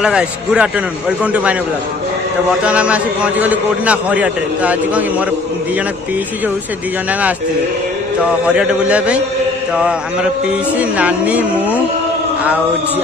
Hello guys good afternoon welcome to my new blog. तो बर्तमान आम आसी पहुँची गलु कौटी ना हरियाट। तो आज कौन कि मोर दीज पीसी जो से दीज आसते तो हरियाट बुलाया। तो आमर पीसी नानी मु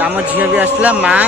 आम झील भी आसला माँ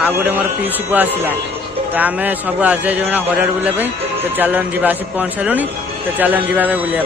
आ गए मोर पीसी पुआ आसला। तो आम सब आस जाए हरियाट बुलाया। तो चलन जी आसी पहुँच सारूँ। तो चलन जी बुलाया।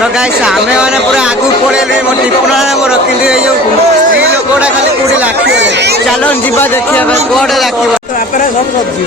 तो गाइस आमे माने पूरा आगु पड़े मो टिपुना मोर कि स्त्री लोकटा खाली कोड़ी लाखी चलन जीवा देखिए कोड़े लाखिबा सब सब्जी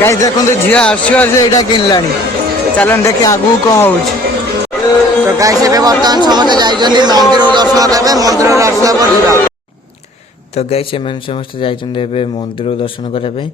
गाइस देखो झील आसटा किनलानी। चलन देखिए आगु कौन हो। तो गाइस बर्तमान समस्त जाइए मंदिर दर्शन करते मंदिर आसला पर जीवा। तो गाइस समस्त जाइए मंदिर दर्शन करने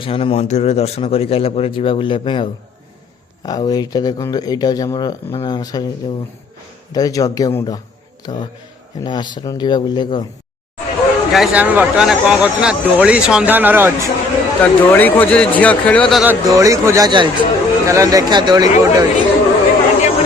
से मंदिर दर्शन कर जीवा बुलाया। आईटा देखो यहाँ माना सरी जो यज्ञ कुंड। तो आश्रम जीवा बुले गाइस आम बर्तमान कौन कर दोली सन्धान अच्छे। तो दोली खोज झील खेल तो दोली खोजा चलती। चलो देखा दोली कौटे अच्छी।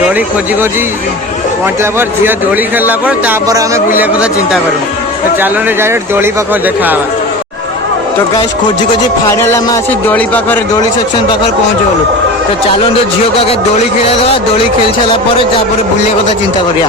दोली खोजी खोजी पहुँचला पर झील दोली खेलला पर आम बुलिया कथा चिंता करूँ। तो चलो जाए दोली पाख देखा। तो गाइस खोजी खोजी फाइनाल आम आसी दोली पाखे दोली सेक्शन पाखे पहुँच गलु। तो चलो झील को आगे दोली खेल दवा। दोली खेल सारापर बुलिया कथा चिंता करिया।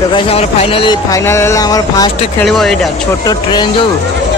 तो गाइस हमारे फाइनाल फास्ट खेल यहाँ छोट ट्रेन जो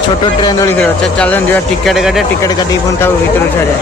छोट ट्रेन दोली खेल। चलो जो टिकेट काटे पुणी भर छाड़िया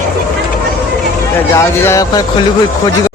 जाऊँ खोली खोजी। तो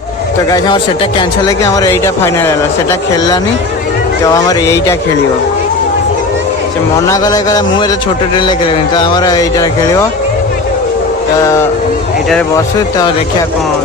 गाइस हमारे सेटा कैंसल है यहाँ फाइनाल है खेलानी। तो आमर यहीटा खेल से मना कले मुझे छोट ट्रेन खेल तो आमर यहाँ खेल। तो ये बसु तो देखा कौन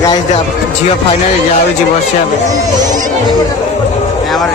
गाइस झील फाइनाल जाऊँगी बस आम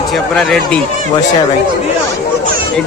झील पूरा रेडी बस ये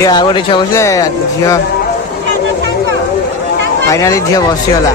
आ गए छुआ बसले झील फाइनाली झील बसीगला।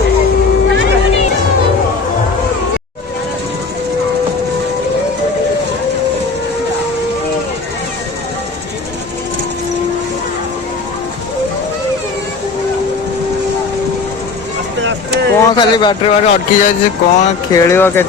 कौन खाली बैटरी बाटे अटकी जाए कौन खेल के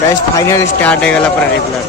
गाइस फाइनल स्टार्ट है पूरा रेगुलर।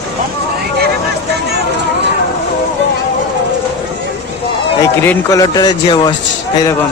ग्रीन कलर झील बस देखो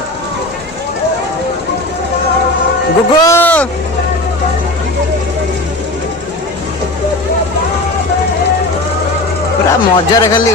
गुगु पूरा मजा खाली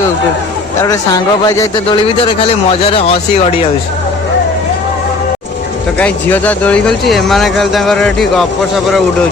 तार गोटे सांग पाई जाए तो दोली भर खाली मजार हसी गड़ी जाऊँ। तो कहीं झील तो दोली खेलुची एमाने खाली ये गप सपर उड़ाऊँ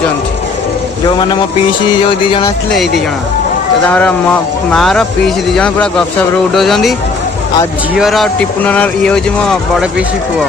जो मैंने मो पीसी जो दीज आसते ये दीज। तो माँ पीसी दीज पूरा गप सपर उड़ाऊँ। आ झीर टिपुनार ये हूँ मो बड़ पीसी पुओ।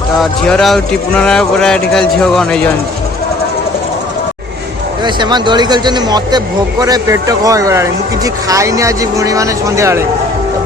तो झीर आ टिपुनार पूरा ये खाली झील गने जाती से दोली खेल। मत भोकर पेट कहीगला मुझे खाईनी आज पुणी मैंने सन्ध्या तो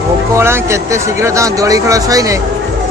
भोक गला के शीघ्र दोली खेल सहीने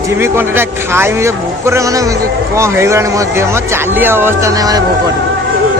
जिमी कंटा खाई जो भोकर मैंने कौन होगा मो देह मो चलिया अवस्था नहीं मैंने भोक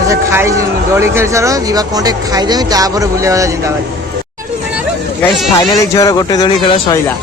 से खाई दोली खेल सार जा कंटे खाईदेमी तापर बुलिया चिंता कर। गाइस फाइनाली झील गोटे दोली खेल सहीला।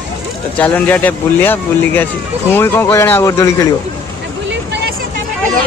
तो चलन जा बुलिया बुलिक आस पुणी कौन कह आ गोटे दोली खेल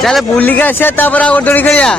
चल बुलिक आसा आ गोटे दोली खेलिया।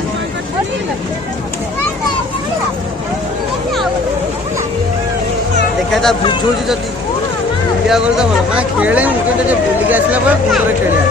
देखा बुझू जदि बुलिया गल तो भल मैं खेले मुझे बुलिक आसला पुनः खेलिया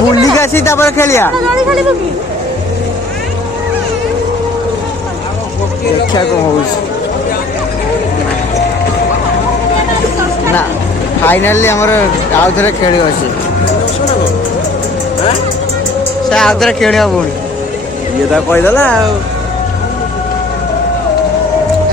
बुलिक आसी खेलिया देखा कौन हो ना फाइनाली आमर आउ थे खेल से आउ थे खेल पुणी ये तो कहीदेला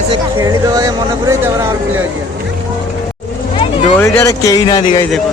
से खेलीदे मन पूरे बुलिया दोलीटार कई ना गाई देखो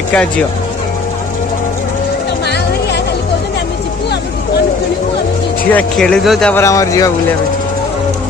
ଏକା ଝିଅ। ଝିଅ ଖେଳିଦେଉ ତାପରେ ଆମର ଯିବା ବୁଲିବା ପାଇଁ।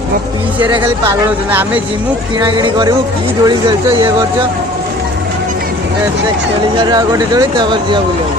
ମୋ ପିଇସିରେ ଖାଲି ପାଗଳ ହଉଛନ୍ତି ଆମେ ଯିମୁ କିଣାକିଣି କରିବୁ କି ଦୋଳି ଖେଳୁଛ ଇଏ କରୁଛ ଖେଳି ସାରୁ ଆଉ ଗୋଟେ ଦୋଳି ତାପରେ ଯିବା ବୁଲିବାକୁ।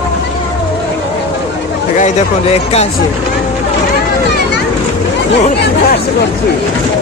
ଗାଈ ଦେଖନ୍ତୁ ଏକା ଆସିବେ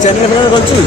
ଚ୍ୟାନେଲ କରୁଛୁ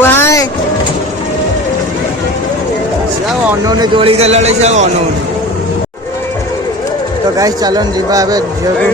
ହାଏ ସେ ଆଉ ଅନଉନି ଦୋଳି ଖେଳିଲା ବେଳେ ସେ ଆଉ ଅନଉନି। ତ ଗାଈ ଚାଲନ୍ ଯିବା ଏବେ ଝିଅକୁ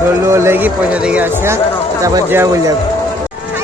ଦୋଳି ଓହ୍ଲେଇକି ପଇସା ଦେଇକି ଆସିବା ତାପରେ ଯିବା ବୁଲିବାକୁ।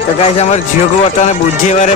ତ ଗାଈ ଆମର ଝିଅକୁ ବର୍ତ୍ତମାନ ବୁଝେଇବାରେ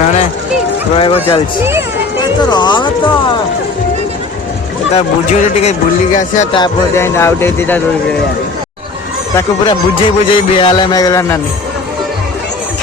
ମାନେ ପ୍ରୟୋଗ ଚାଲିଛି। ତା ବୁଝିବ ଯେ ଟିକେ ବୁଲିକି ଆସିବା ତାପରେ ଯାଇ ଆଉ ଟିକେ ଦିଟା ଦୋଳି ଖେଳିବା। ତାକୁ ପୁରା ବୁଝେଇ ବୁଝେଇ ବିହାଲେ ହେଇଗଲା ନାନୀ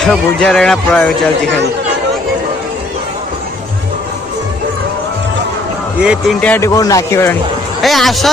ତ ବୁଝାର ଏଇନା ପ୍ରୟୋଗ ଚାଲିଛି ଖାଲି। ये तीनटा हेटी कोण नाखिगलाଣି ए आस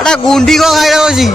एटा गुंडी को खाइला बसी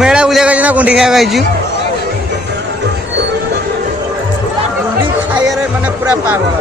मेळा बुलिया कहछि ना गुंडी खाइ खाइछु गुंडी खाइरे माने पूरा पागल।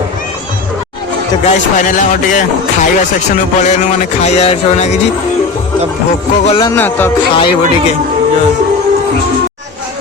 तो गाइस फाइनली हम टिके खाइबा सेक्शन में पळेनु माने खाइया सोना किछि तो भोक गला ना तो खाइबो टिके।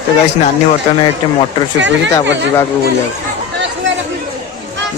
तो गाइस नानी बर्तन एटे मटर सुकुछि तापर जिबा को बुलिया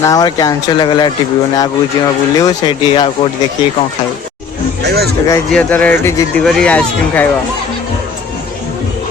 ना हमारा कैंसल लगला टीवी ने आगु जीवा बुलियो सेठी आ कोट देखि कोन खाइ तो गाइस जी तार एटी जिद करी आइसक्रीम खाइबा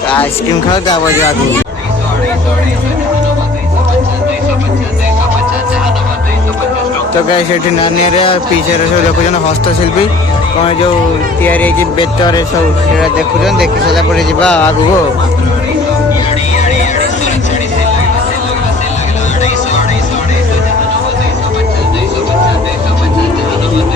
तो आइसक्रीम खाओ तापर जागु। तो गाइस एटी नानी रे पीछे रे सब देखुछन हस्तशिल्पी कोन जो तयारी है बेतर सब सेरा देखुछन देखि सला पड़े जिबा आगु।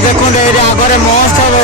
देखते आगे महोत्सव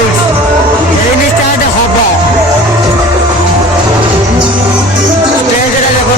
स्टार्ट हम स्टेज देखो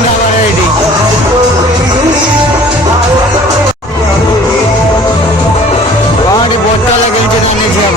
कौन बोट लगे नानी झील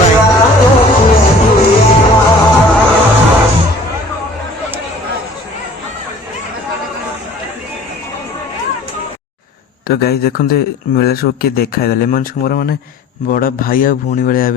तो गाई देखते मेला सब किए देखा गले मन मोर मैंने बड़ भाई आ भौणी भाया हे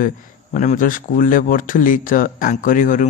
मैंने मतलब स्कूल पढ़ुली तो आंकरी घर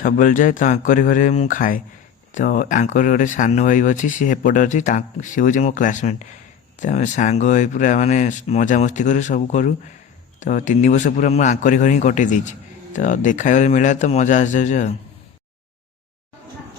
सब जाए तो आंकरी घरे मु खाए तो आंकर गोटे सान भाई अच्छी सी हेपटे अच्छी सी हूँ मो क्लासमेट तो आम सांग पूरा माने मजा मस्ती करूँ सब करूँ तो 3 वर्ष पूरा मुझे आंकरी घर ही कटे देती तो देखा गले मेला तो मजा आस जाए।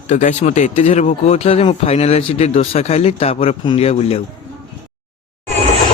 तो गाइस मत एत जोर भोक होता है फाइनाल डोसा खाइली पुंडिया बुलिया।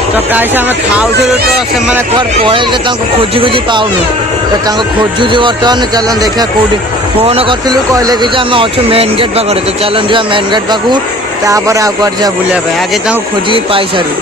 तो गाइस आम खाऊ तो से पड़े खोजी खोजी पाऊनु तो खोजु बर्तमान चलन देखा कौटी फोन करूँ कहले कि आम अच्छु मेन गेट पाखे तो चलन जा मेन गेट पाखु तापर आगे बुलाया आगे खोजी पाई सारू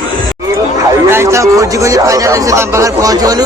खोजी खोजी फाइनाल से पहुँच गलु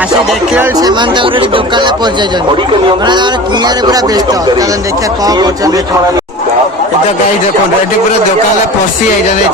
आसी देखला से दुकान पहुँच जाए किणारे पूरा व्यस्त चलन देखा कौन कर गाई देखो ये पूरा दुकान पशि जाए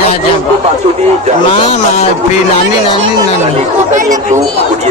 माँ माँ नानी नानी नानी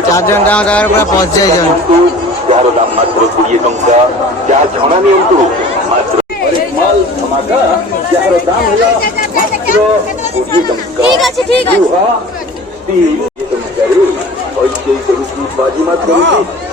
4 जन पूरा पशि जाए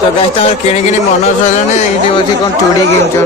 तो गाइस किणी मन सर कौन चूड़ी किन तो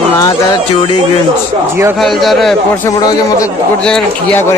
माँ तार चूड़ी किन झील खाली तार एपट सेपट हो मत गोटे जगह ठिया कर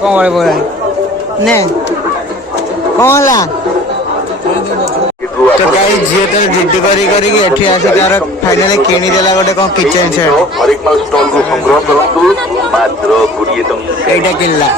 कौन करे ने कौन है तो गाई झी तो जिद करी आसी तार फाइनाली किनीदेला गोटे कौन किचेन सेट किनला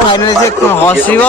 फाइनाली से हसब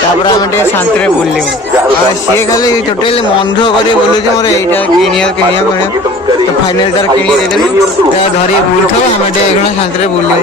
तापर आम शांति बुलू सी खाली टोटाली मन दुख कर बुलूँ मोर यहाँ किनिया तो फाइनाली तार किदेलु धरी बुलूथ आम शांति बुलू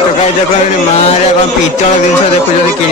तो कहीं देख माँ पितल जिन देखुं कि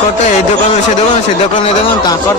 तो ये दुकान से दुकान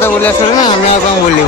तो बुला सर ना आम कौन बुलू।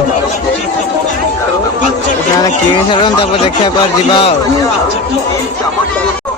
ସେମାନେ କିଣି ସାରନ୍ତି ତାପରେ ଦେଖିବା କୁଆଡେ ଯିବା ଆଉ।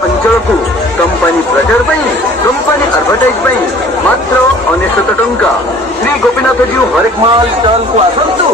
ଅଞ୍ଚଳକୁ କମ୍ପାନୀ ପ୍ରଚାର ପାଇଁ କମ୍ପାନୀ ଆଡଭର୍ଟାଇଜ ପାଇଁ ମାତ୍ର 99 ଟଙ୍କା। ଶ୍ରୀ ଗୋପୀନାଥ ଜୀଉ ହରେକ ମାଲ ଷ୍ଟଲକୁ ଆସନ୍ତୁ,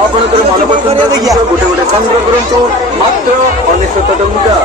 ଆପଣଙ୍କର ମନପସନ୍ଦ ଜିନିଷ ଗୋଟେ ଗୋଟେ ସଂଗ୍ରହ କରନ୍ତୁ ମାତ୍ର 99 ଟଙ୍କା।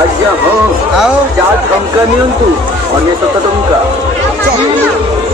ଆଜ୍ଞା ହଁ, ଆଉ ଚାଟ୍ ଟଙ୍କା ନିଅନ୍ତୁ 99 ଟଙ୍କା,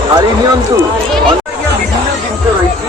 ଥାଳି ନିଅନ୍ତୁ। ବିଭିନ୍ନ ଜିନିଷ ରହିଛି,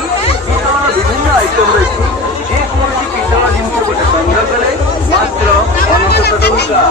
ବିଭିନ୍ନ ଆଇଟମ ରହିଛି। ଯେକୌଣସି ପିତ୍ତଳ ଜିନିଷ ଗୋଟେ ସଂଗ୍ରହ କଲେ ମାତ୍ର 99 ଟଙ୍କା।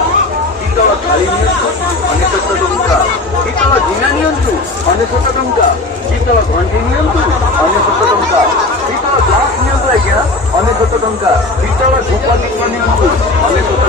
ପିତ୍ତଳ ଥାଳି ନିଅନ୍ତୁ 99 ଟଙ୍କା, ପିତ୍ତଳ ଗିନା ନିଅନ୍ତୁ 99 ଟଙ୍କା, ପିତ୍ତଳ ଘଣ୍ଟି ନିଅନ୍ତୁ 99 ଟଙ୍କା, ପିତ୍ତଳ ଗ୍ଲାସ ନିଅନ୍ତୁ ଆଜ୍ଞା 99 ଟଙ୍କା, ପିତ୍ତଳ ଧୂପ ଦୀପ ନିଅନ୍ତୁ 99 ଟଙ୍କା।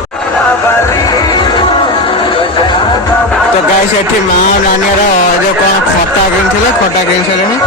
ତ ଗାଇସ୍ ଏଠି ମା ନାନିର ଯୋଉ କଣ ଖଟା କିଣିଥିଲେ, ଖଟା କିଣି ସାରିଲେଣି।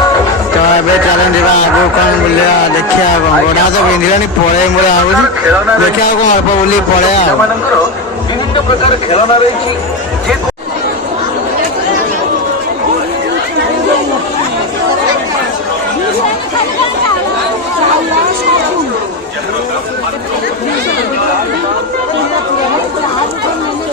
ତ ଏବେ ଚାଲନ୍ତୁ ଯିବା ଆଗକୁ କଣ ବୁଲିବା ଦେଖିବା। କଣ ଗୋଡା ତ ବିନ୍ଧିଲାଣି, ପଳେଇ ଭଳିଆ ଭାବୁଛି। ଦେଖିବା କଣ ଅଳ୍ପ ବୁଲିକି ପଳେଇବା ଆଉ। ପିଲାମାନଙ୍କର ବିଭିନ୍ନ ପ୍ରକାର ଖେଳନା ରହିଛି।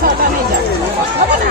ছটা নিয়ে যাবে হবে না